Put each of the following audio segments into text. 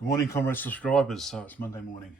Good morning, comrade subscribers. So it's Monday morning.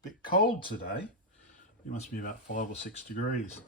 A bit cold today. It must be about 5 or 6 degrees.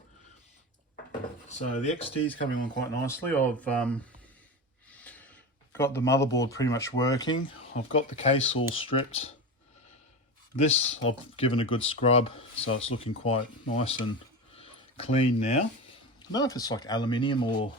So the XT is coming on quite nicely. I've got the motherboard pretty much working. I've got the case all stripped. This I've given a good scrub, so it's looking quite nice and clean now. I don't know if it's like aluminium or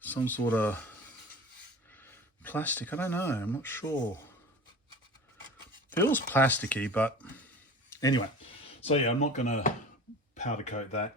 some sort of plastic. I don't know. I'm not sure. Feels plasticky, but anyway. So yeah, I'm not going to powder coat that.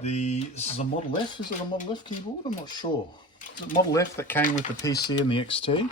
This is a Model F. Is it a Model F keyboard? I'm not sure. Is it Model F that came with the PC and the XT?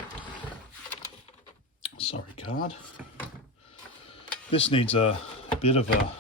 Sorry, card. This needs a bit of a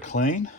clean.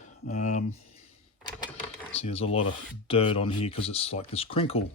See, there's a lot of dirt on here because it's like this crinkle,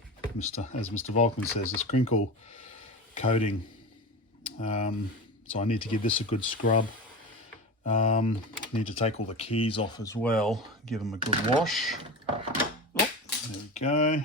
as Mr. Vulcan says, this crinkle coating. So I need to give this a good scrub. Need to take all the keys off as well, give them a good wash. Oh, there we go.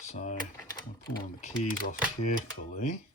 So I'll pull on the keys off carefully.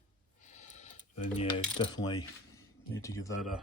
Then yeah, definitely need to give that a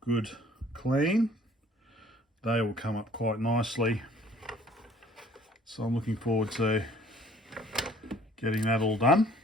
good clean. They will come up quite nicely. So I'm looking forward to getting that all done.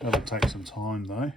That'll take some time though.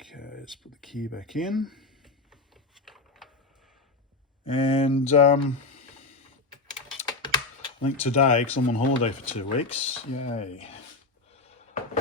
Okay, let's put the key back in. And I think today, because I'm on holiday for 2 weeks, yay,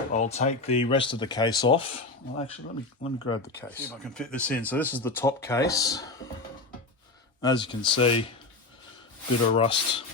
I'll take the rest of the case off. Well, actually, let me grab the case. See if I can fit this in. So this is the top case. As you can see, a bit of rust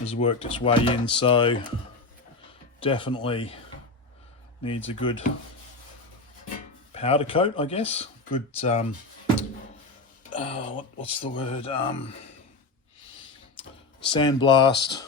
has worked its way in, so definitely needs a good powder coat, I guess. Good, what's the word? Sandblast,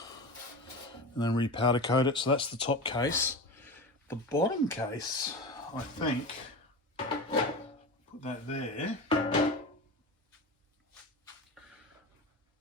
and then re-powder coat it. So that's the top case. The bottom case, I think, put that there,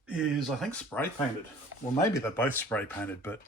is I think spray painted. Well, maybe they're both spray painted, but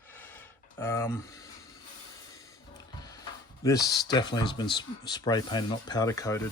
this definitely has been spray painted, not powder coated.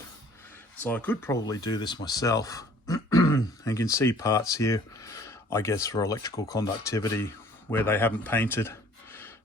So I could probably do this myself. And you can see parts here, I guess, for electrical conductivity where they haven't painted.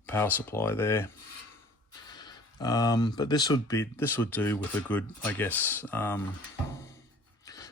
Power supply there. But this would do with a good, I guess,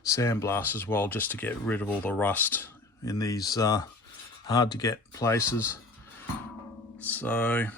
sandblast as well, just to get rid of all the rust in these hard to get places. So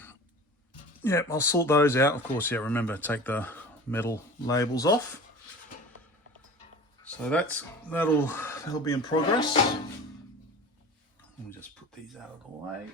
yeah, I'll sort those out. Of course, yeah, remember, take the metal labels off. So that'll be in progress. Let me just put these out of the way.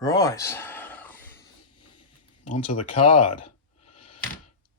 Right, onto the card.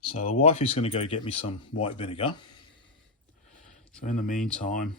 So the wifey's going to go get me some white vinegar. So in the meantime,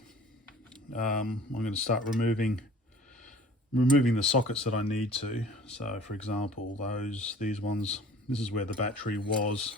I'm going to start removing the sockets that I need to. So for example, these ones, this is where the battery was.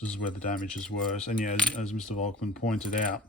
This is where the damages were. And yeah, as Mr. Volkman pointed out,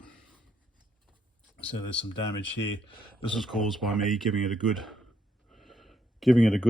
so there's some damage here. This was caused by me giving it a good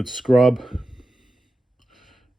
scrub.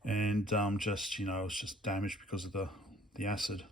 And just, you know, it's just damaged because of the acid.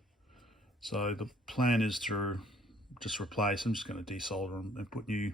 So the plan is to just replace. I'm just going to desolder them and put new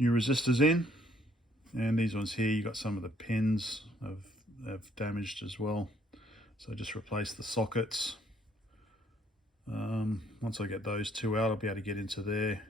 resistors in. And these ones here, you got some of the pins have damaged as well. So just replace the sockets. Once I get those two out, I'll be able to get into there.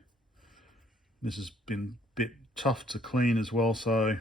This has been a bit tough to clean as well, so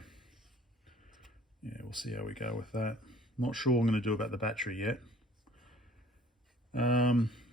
yeah, we'll see how we go with that. Not sure what I'm going to do about the battery yet.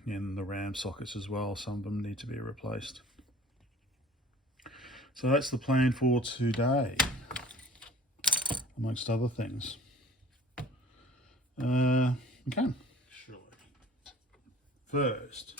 And the RAM sockets as well, some of them need to be replaced. So that's the plan for today, amongst other things. Okay. First,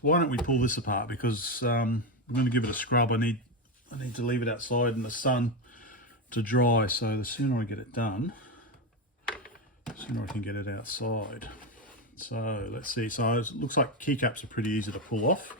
why don't we pull this apart, because I'm going to give it a scrub. I need to leave it outside in the sun to dry, so the sooner I get it done, the sooner I can get it outside. So let's see. So it looks like keycaps are pretty easy to pull off.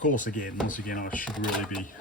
course, once again, I should really be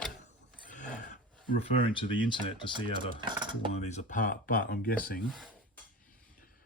referring to the internet to see how to pull one of these apart, but I'm guessing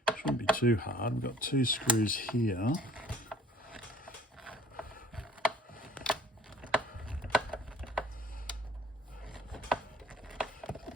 it shouldn't be too hard. We've got 2 screws here.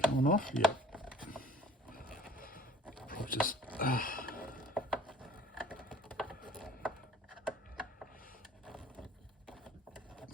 Coming off? Yep. I'll just...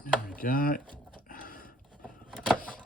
There we go.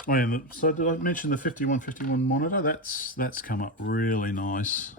Oh yeah, so did I mention the 5151 monitor? That's come up really nice.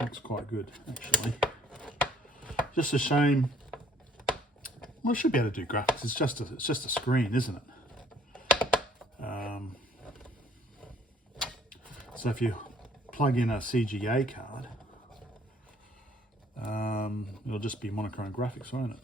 Looks quite good actually. Just a shame. Well, I should be able to do graphics. It's just a screen, isn't it? So if you plug in a CGA card, it'll just be monochrome graphics, won't it?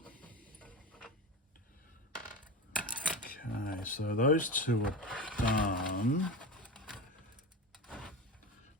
Okay, so those 2 are done.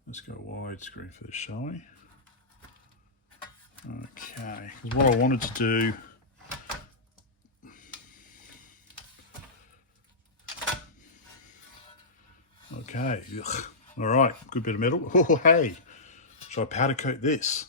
Let's go widescreen for this, shall we? Okay, because what I wanted to do, okay, ugh. All right, good bit of metal. Oh, hey, should I powder coat this?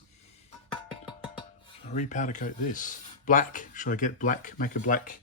Should I re-powder coat this? Black, should I get black, make a black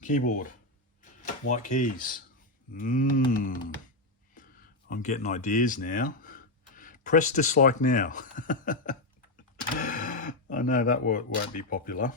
keyboard? White keys. I'm getting ideas now. Press dislike now. I know that won't be popular.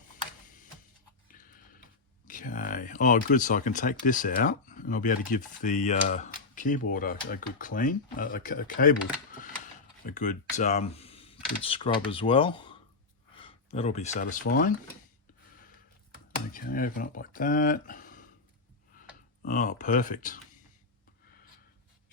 Okay. Oh, good. So I can take this out and I'll be able to give the keyboard a good clean, a cable, a good scrub as well. That'll be satisfying. Okay, open up like that. Oh, perfect.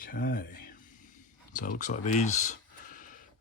Okay. So it looks like these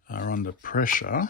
are under pressure.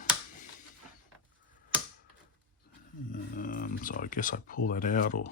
So I guess I pull that out, or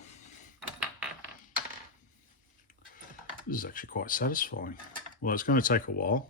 this is actually quite satisfying. Well, it's going to take a while.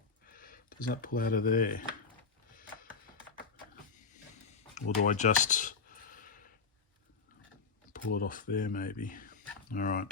Does that pull out of there? Or do I just pull it off there maybe? All right.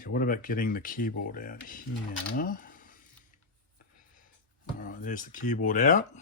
Okay, what about getting the keyboard out here? All right, there's the keyboard out.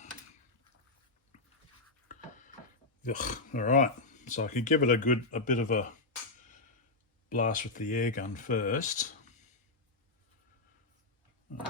Ugh, all right, so I can give it a bit of a blast with the air gun first.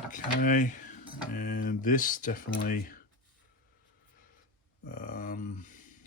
Okay, and this definitely, I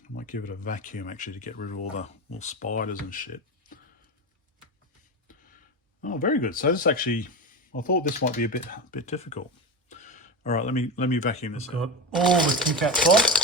might give it a vacuum actually to get rid of all the little spiders and shit. Oh, very good. So this actually, I thought this might be a bit difficult. All right, let me vacuum this out. All the keycaps off.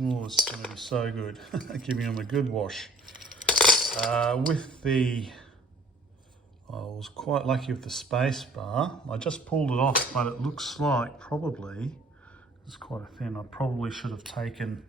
Oh, it's going to be so good. Giving them a good wash. With the, I was quite lucky with the space bar. I just pulled it off, but it looks like probably, it's quite a thin, I probably should have taken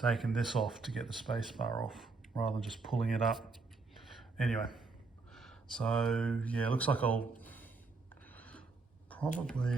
this off to get the space bar off, rather than just pulling it up. Anyway, so yeah, it looks like I'll probably,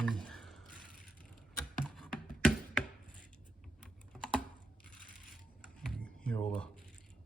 hear all the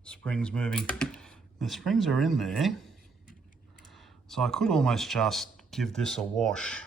springs moving. The springs are in there, so I could almost just give this a wash,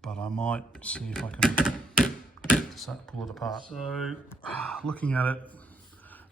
but I might see if I can pull it apart. So looking at it,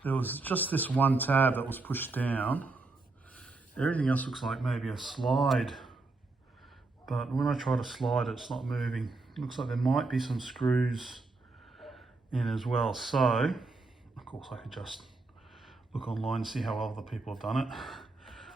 there was just this one tab that was pushed down. Everything else looks like maybe a slide, but when I try to slide it, it's not moving. It looks like there might be some screws in as well. So of course I could just look online and see how other people have done it.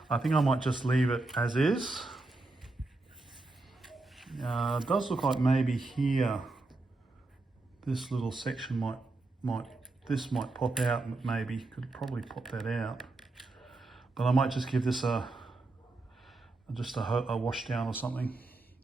I think I might just leave it as is. It does look like maybe here, this little section might pop out, maybe, could probably pop that out. But I might just give this a wash down or something,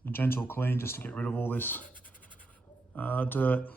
a gentle clean, just to get rid of all this dirt,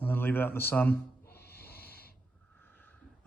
and then leave it out in the sun.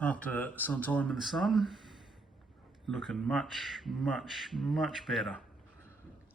After some time in the sun, looking much better,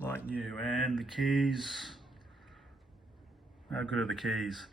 like new. And the keys, how good are the keys?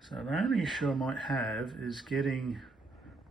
So the only issue I might have is getting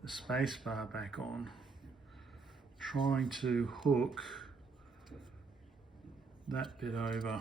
the space bar back on, trying to hook that bit over.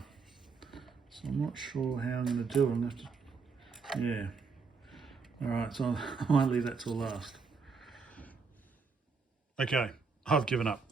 So I'm not sure how I'm going to do it. I'm going to have to, yeah. Alright, so I might leave that till last. Okay, I've given up.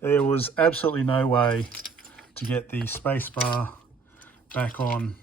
There was absolutely no way to get the space bar back on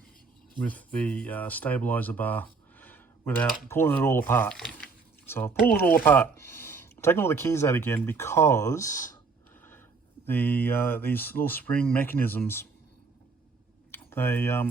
with the stabilizer bar without pulling it all apart. So I'll pull it all apart. I'm taking all the keys out again because these little spring mechanisms, they you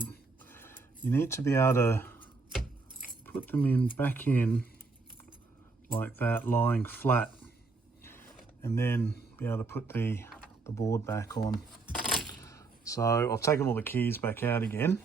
need to be able to put them in back in like that, lying flat, and then be able to put the board back on. So I've taken all the keys back out again.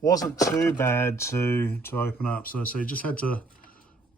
Wasn't too bad to open up. So you just had to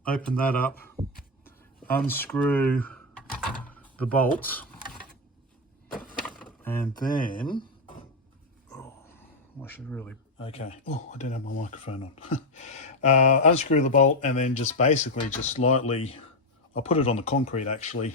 open that up, unscrew the bolt, and then, oh, I should really, okay. Oh, I don't have my microphone on. Unscrew the bolt and then just basically just slightly, I put it on the concrete actually,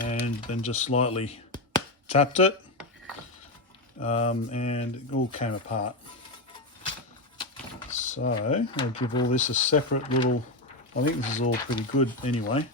and then just slightly tapped it, and it all came apart. So I'll give all this a separate little, I think this is all pretty good anyway.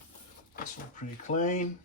It's all pretty clean.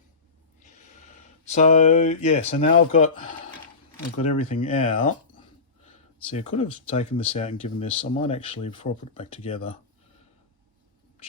So yeah, so now I've got everything out. See, I could have taken this out and given this, I might actually, before I put it back together,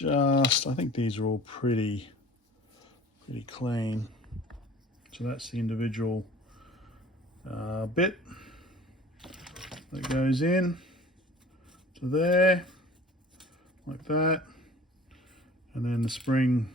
I think these are all pretty clean. So that's the individual bit that goes in to there, like that, and then the spring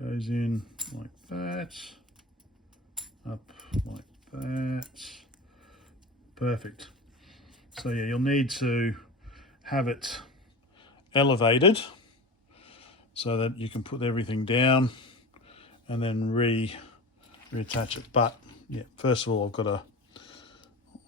goes in like that, up like that. Perfect. So yeah, you'll need to have it elevated so that you can put everything down and then reattach it. But yeah, first of all,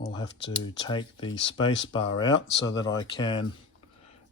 I'll have to take the space bar out so that I can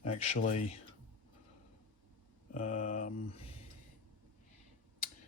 actually,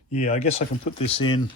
yeah, I guess I can put this in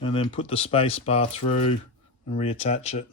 and then put the space bar through and reattach it.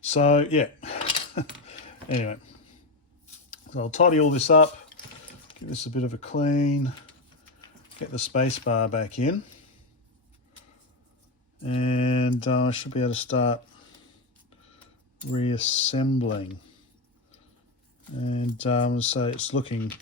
So yeah, anyway, so I'll tidy all this up, give this a bit of a clean, get the space bar back in, and I should be able to start reassembling. And so it's looking,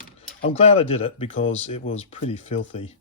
I'm glad I did it because it was pretty filthy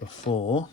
before.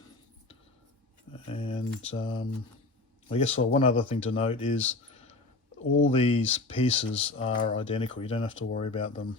And I guess one other thing to note is all these pieces are identical. You don't have to worry about them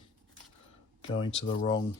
going to the wrong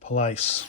place.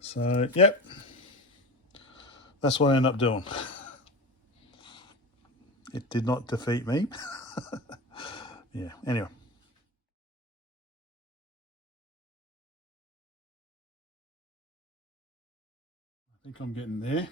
So, yep, that's what I ended up doing. It did not defeat me. Yeah, anyway. I think I'm getting there.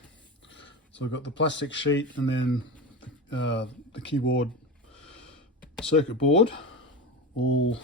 So I've got the plastic sheet and then the keyboard circuit board all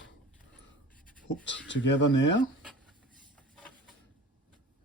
hooked together now.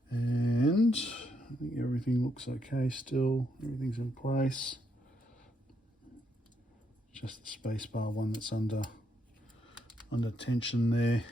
And I think everything looks okay still. Everything's in place. Just the space bar one that's under tension there.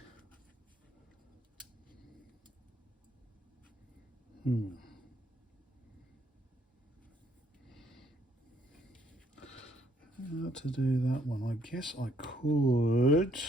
How to do that one? I guess I could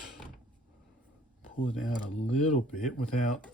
pull it out a little bit without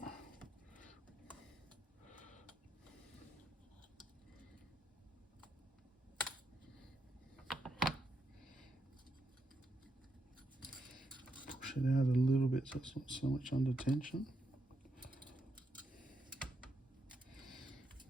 push it out a little bit so it's not so much under tension.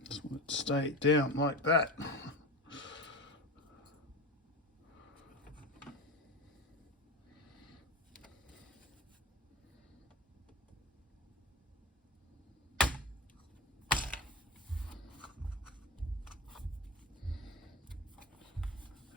Just want it to stay down like that.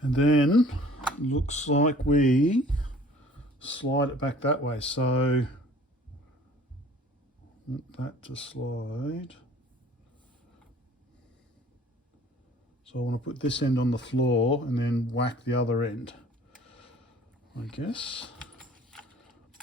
And then looks like we slide it back that way. So want that to slide. So I want to put this end on the floor and then whack the other end, I guess.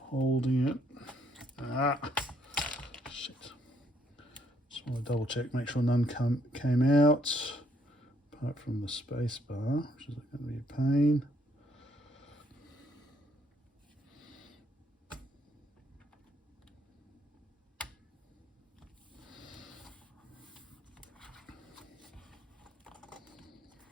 Holding it. Shit. Just want to double check, make sure none came out, apart from the space bar, which is going to be a pain.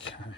Okay.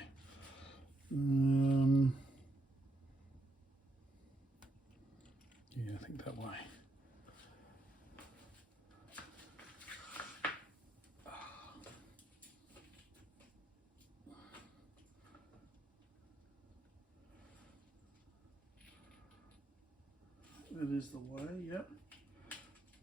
Yeah, I think that way. That is the way, yep.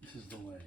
This is the way.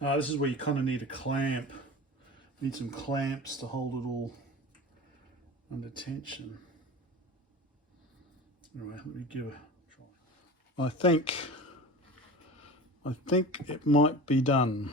This is where you kind of need a clamp. Need some clamps to hold it all under tension. Anyway, let me give it a try. I think it might be done.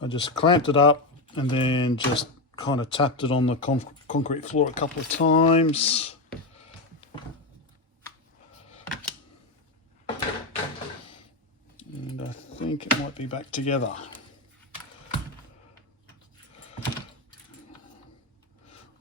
I just clamped it up and then just kind of tapped it on the concrete floor a couple of times. And I think it might be back together.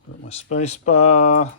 Got my space bar.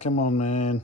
Come on, man.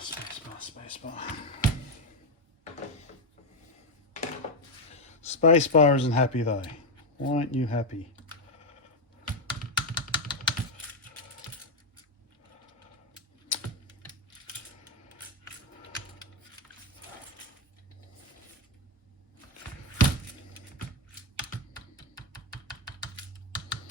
Space bar. Space bar isn't happy though. Why aren't you happy?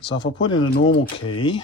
So if I put in a normal key,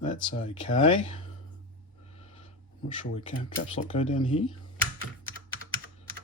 that's okay. I'm not sure we can. Caps lock go down here.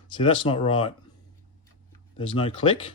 See, that's not right. There's no click.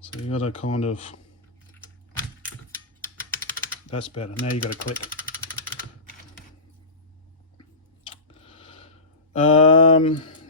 So you got to kind of, that's better. Now you got to click.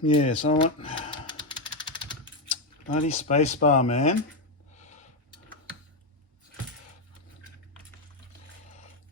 Yeah, so I want bloody space bar, man.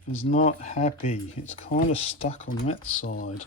Is not happy. It's kind of stuck on that side.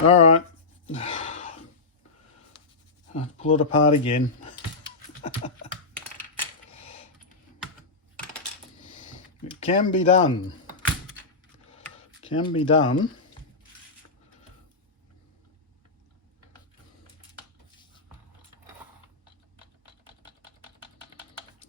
All right. I'll pull it apart again. It can be done. Can be done.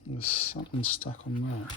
There's something stuck on that.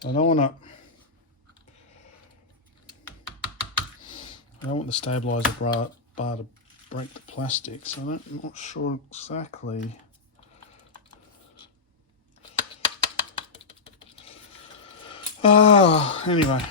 So I don't want the stabilizer bar to break the plastic, so I'm not sure exactly. Anyway,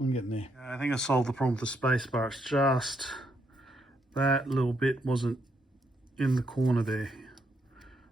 I'm getting there. I think I solved the problem with the space bar. It's just that little bit wasn't in the corner there,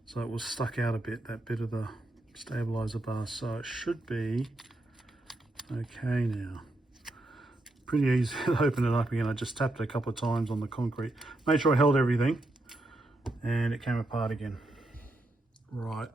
so it was stuck out a bit, that bit of the stabilizer bar. So it should be okay now. Pretty easy to open it up again. I just tapped it a couple of times on the concrete, made sure I held everything, and it came apart again. Right,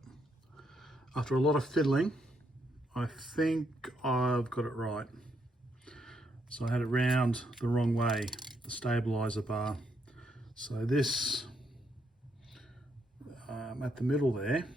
after a lot of fiddling, I think I've got it right. So I had it round the wrong way, the stabilizer bar. So this at the middle there,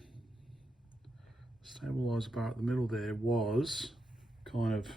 stabilizer bar at the middle there was kind of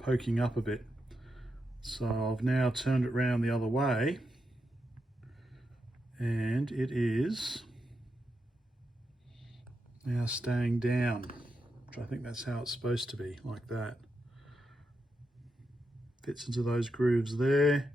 poking up a bit. So I've now turned it round the other way, and it is now staying down, which I think that's how it's supposed to be, like that. Fits into those grooves there.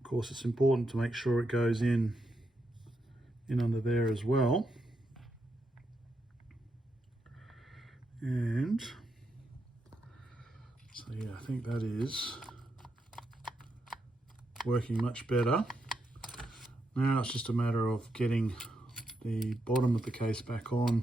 Of course, it's important to make sure it goes in under there as well. And so yeah, I think that is working much better. Now it's just a matter of getting the bottom of the case back on.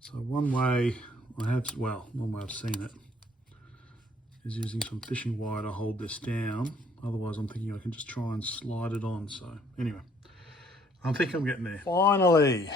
So one way I've seen it is using some fishing wire to hold this down. Otherwise I'm thinking I can just try and slide it on. So anyway, I think I'm getting there. Finally.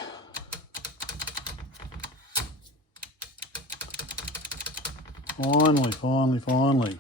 Finally.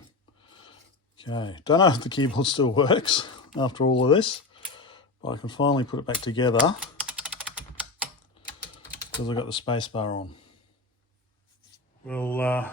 Okay, don't know if the keyboard still works after all of this, but I can finally put it back together because I got the space bar on. Well,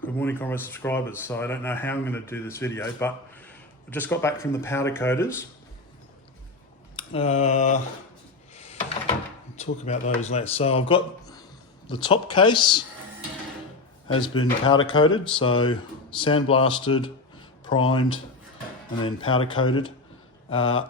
good morning, comrade subscribers. So I don't know how I'm going to do this video, but I just got back from the powder coaters. I'll talk about those later. So I've got the top case has been powder coated, so sandblasted, primed, and then powder coated.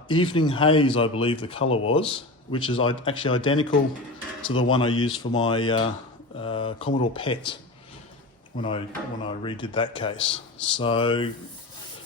Evening Haze, I believe the colour was, which is actually identical to the one I used for my Commodore PET when I redid that case. So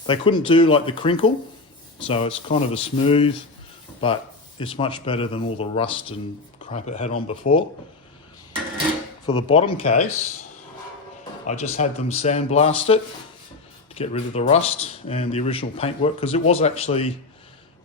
they couldn't do like the crinkle, so it's kind of a smooth, but it's much better than all the rust and crap it had on before. For the bottom case, I just had them sandblast it to get rid of the rust and the original paintwork, because it was actually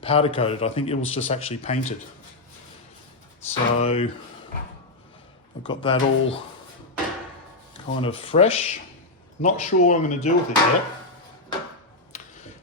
powder coated. I think it was just actually painted. So I've got that all kind of fresh. Not sure what I'm going to do with it yet.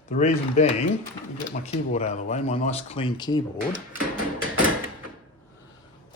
The reason being, let me get my keyboard out of the way, my nice clean keyboard.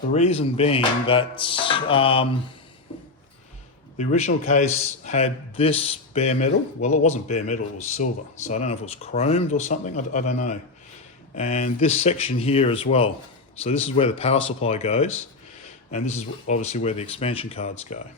The reason being that the original case had this bare metal. Well, it wasn't bare metal, it was silver. So I don't know if it was chromed or something, I don't know. And this section here as well. So this is where the power supply goes. And this is obviously where the expansion cards go.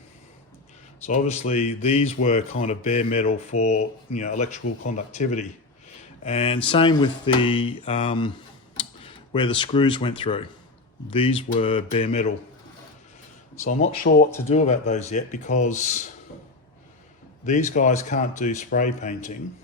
So obviously these were kind of bare metal for, you know, electrical conductivity. And same with the, where the screws went through. These were bare metal. So I'm not sure what to do about those yet, because these guys can't do spray painting.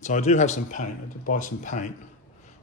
So I do have some paint. I did buy some paint.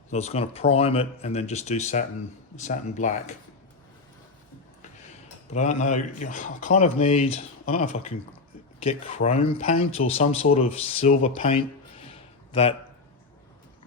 So I was going to prime it and then just do satin black. But I don't know, I kind of need, I don't know if I can get chrome paint or some sort of silver paint that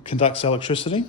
conducts electricity.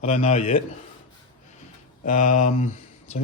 I don't know yet. So I'm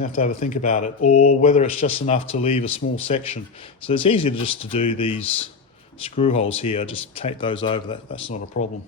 going to have a think about it, or whether it's just enough to leave a small section. So it's easy just to do these screw holes here, just tape those over, that's not a problem.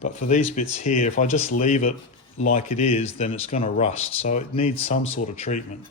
But for these bits here, if I just leave it like it is, then it's going to rust. So it needs some sort of treatment.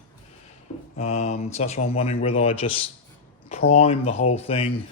So that's why I'm wondering whether I just prime the whole thing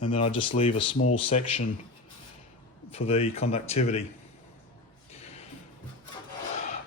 and then I just leave a small section for the conductivity.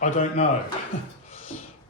I don't know.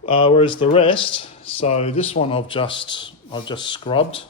Whereas the rest, so this one I've just scrubbed,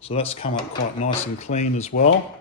so that's come up quite nice and clean as well.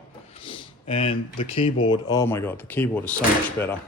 And the keyboard, oh my god, the keyboard is so much better.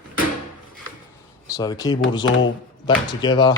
So the keyboard is all back together,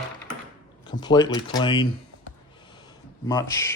completely clean, much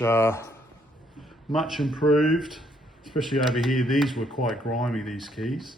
improved, especially over here. These were quite grimy, these keys.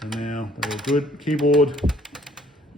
So now they're all good. Keyboard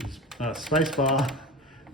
is spacebar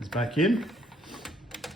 is back in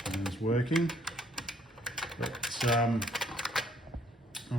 and is working. But I'm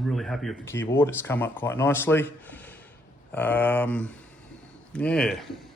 really happy with the keyboard. It's come up quite nicely. Yeah,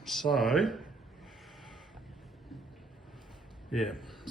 so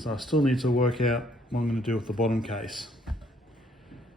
I still need to work out what I'm going to do with the bottom case.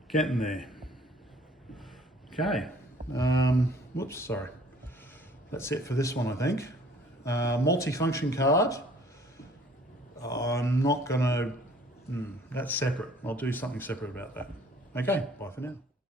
Getting there. Okay. Whoops, sorry. That's it for this one, I think. Multi-function card. I'm not going to... that's separate. I'll do something separate about that. Okay, bye for now.